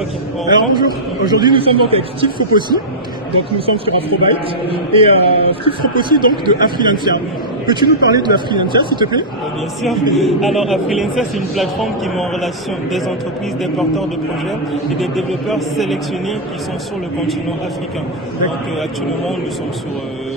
Ok. Alors bonjour, aujourd'hui nous sommes donc avec Steve Fopossi, donc nous sommes sur Afrobyte, et Steve Fopossi donc de Afrilancia. Peux-tu nous parler de Afrilancia s'il te plaît? Bien sûr. Alors, Afrilancia, c'est une plateforme qui met en relation des entreprises, des porteurs de projets et des développeurs sélectionnés qui sont sur le continent africain. Donc, actuellement, nous sommes sur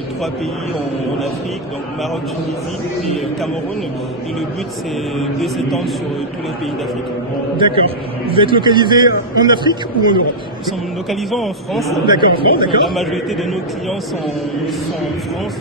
3 pays en Afrique, donc Maroc, Tunisie et Cameroun. Et le but, c'est de s'étendre sur tous les pays d'Afrique. D'accord. Vous êtes localisé en Afrique ou en Europe? Nous sommes localisés en France. D'accord, d'accord. La majorité de nos clients sont en France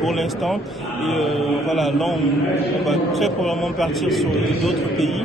pour l'instant. Et voilà, là, on va très probablement partir sur d'autres pays,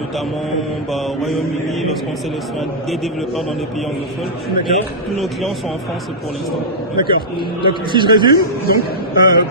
notamment au Royaume-Uni, lorsqu'on sélectionne des développeurs dans des pays anglophones. Mais tous nos clients sont en France pour l'instant. D'accord. Donc, si je résume, donc,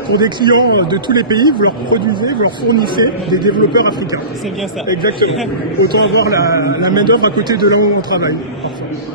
pour des clients de tous les pays, vous leur produisez, vous leur fournissez des développeurs africains. C'est bien ça. Exactement. Autant avoir la main-d'œuvre à côté de là où on travaille.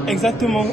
Exactement.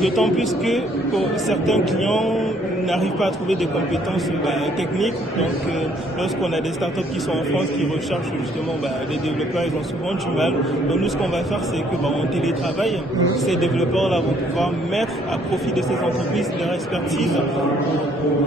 D'autant plus que pour certains clients n'arrivent pas à trouver des compétences techniques. Donc, lorsqu'on a des startups qui sont en France qui recherchent justement des développeurs, ils ont souvent du mal. Donc, nous, ce qu'on va faire, c'est que en télétravail, ces développeurs-là vont pouvoir mettre à profit de ces entreprises leur expertise,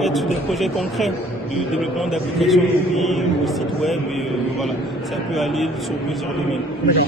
être sur des projets concrets du développement d'applications mobiles ou sites web. Et voilà, ça peut aller sur plusieurs domaines. D'accord.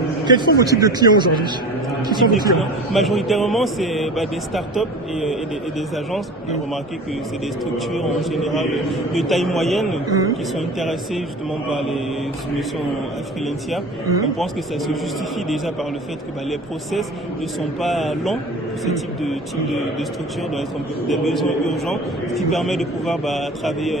Quels sont vos types de clients aujourd'hui? Qui sont vos clients? Majoritairement, c'est des startups et des agences. On a remarqué que c'est des structures en général de taille moyenne qui sont intéressées justement par les solutions Afrilancia. On pense que ça se justifie déjà par le fait que les process ne sont pas longs pour ce type de structure, donc elles ont des besoins urgents, ce qui permet de pouvoir travailler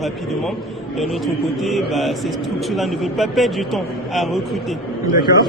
rapidement. D'un autre côté, ces structures-là ne veulent pas perdre du temps à recruter. D'accord.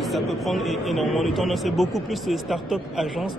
Ça peut prendre énormément de temps. Donc, c'est beaucoup plus les start-up agences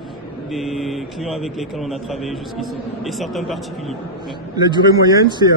des clients avec lesquels on a travaillé jusqu'ici et certains particuliers. Ouais. La durée moyenne, c'est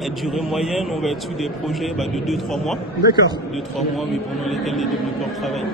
La durée moyenne, on va être sur des projets de 2-3 mois. D'accord. 2-3 mois, mais pendant lesquels les développeurs travaillent.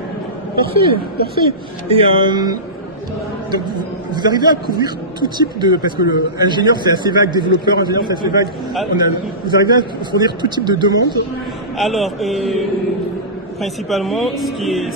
Parfait. Et donc vous arrivez à couvrir tout type de... Parce que ingénieur c'est assez vague, développeur, ingénieur c'est assez vague. Vous arrivez à fournir tout type de demandes? Alors, principalement, ce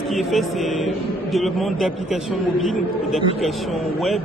qui est fait, c'est développement d'applications mobiles, d'applications web,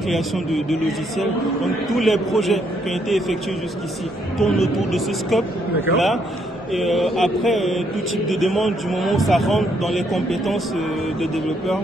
création de logiciels. Donc tous les projets qui ont été effectués jusqu'ici tournent autour de ce scope-là. Et après, tout type de demande, du moment où ça rentre dans les compétences des développeurs,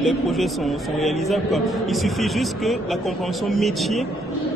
les projets sont réalisables. Il suffit juste que la compréhension métier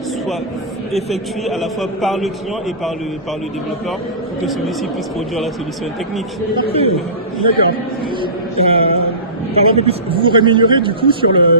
soit effectuée à la fois par le client et par le développeur pour que celui-ci puisse produire la solution technique. D'accord. Parlez un peu plus. Vous rémunérez du coup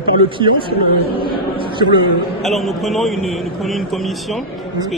par le client sur le... Alors nous prenons une commission parce que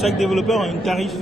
chaque développeur a un tarif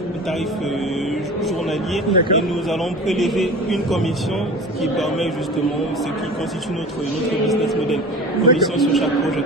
journalier et nous allons prélever une commission, ce qui permet justement, ce qui constitue notre business model, commission sur chaque projet.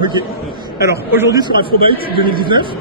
Ok. Alors aujourd'hui sur Afrobyte 2019,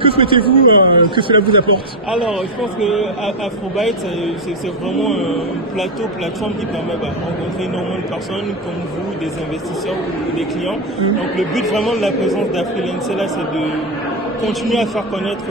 que souhaitez-vous que cela vous apporte? Alors je pense que Afrobyte c'est vraiment une plateforme qui permet de rencontrer énormément de personnes comme vous, des investisseurs ou des clients. Donc le but vraiment de la présence d'Afrilancia là, c'est de continuer à faire connaître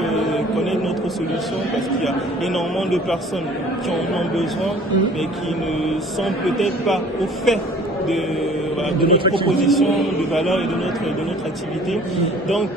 notre solution parce qu'il y a énormément de personnes qui en ont besoin mais qui ne sont peut-être pas au fait de notre proposition de valeur et de notre activité. Donc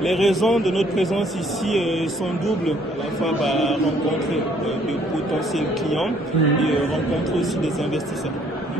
les raisons de notre présence ici sont doubles, à la fois rencontrer de potentiels clients et rencontrer aussi des investisseurs.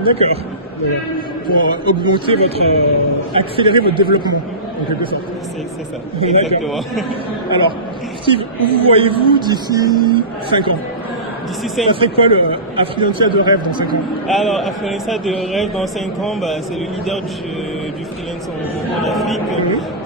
D'accord. Pour accélérer votre développement, en quelque sorte. C'est ça, exactement. Alors, Steve, où vous voyez-vous d'ici 5 ans? D'ici 5 ans. Ça serait quoi le Afrilancia de rêve dans 5 ans? Alors, Afrilancia de rêve dans 5 ans, c'est le leader du freelance en Afrique.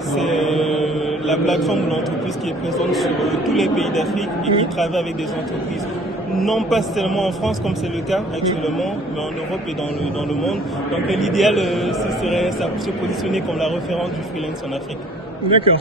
C'est la plateforme ou l'entreprise qui est présente sur tous les pays d'Afrique et qui travaille avec des entreprises. Non pas seulement en France comme c'est le cas actuellement, mais en Europe et dans le monde. Donc l'idéal, ce serait se positionner comme la référence du freelance en Afrique. D'accord.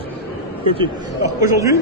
Ok. Alors aujourd'hui,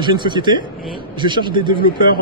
j'ai une société, je cherche des développeurs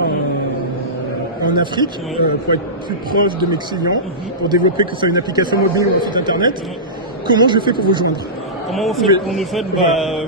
en Afrique pour être plus proche de mes clients, pour développer que ce soit une application mobile ou un site internet. Comment je fais pour vous joindre? Comment vous faites pour nous le faire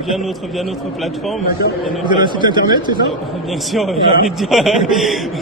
via notre plateforme. D'accord. Vous avez un site internet, c'est ça? Bien sûr, j'ai envie de dire.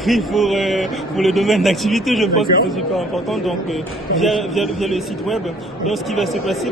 Oui, pour le domaine d'activité, je pense que c'est super important. Donc, via le site web. Donc, ce qui va se passer,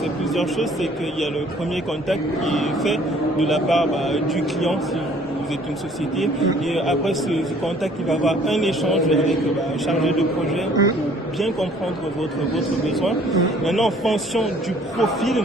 c'est plusieurs choses. C'est qu'il y a le premier contact qui est fait de la part du client, si vous êtes une société. Et après ce contact, il va y avoir un échange avec un chargé de projet pour bien comprendre votre besoin. Maintenant, en fonction du profil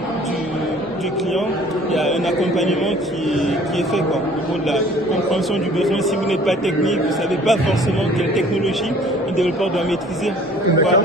du client, il y a un accompagnement qui est fait au niveau de la compréhension du besoin. Si vous n'êtes pas technique, vous ne savez pas forcément quelle technologie un développeur doit maîtriser pour pouvoir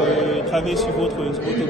travailler sur votre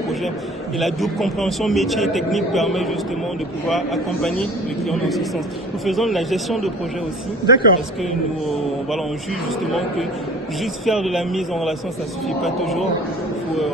projet. Et la double compréhension métier et technique permet justement de pouvoir accompagner le client dans ce sens. Nous faisons de la gestion de projet aussi. D'accord. Parce que nous, on juge justement que juste faire de la mise en relation, ça ne suffit pas toujours.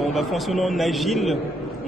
On va fonctionner en agile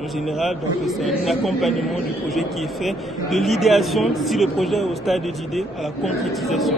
en général, donc c'est un accompagnement du projet qui est fait, de l'idéation, si le projet est au stade d'idée, à la concrétisation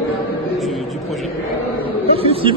du projet. Merci Steve.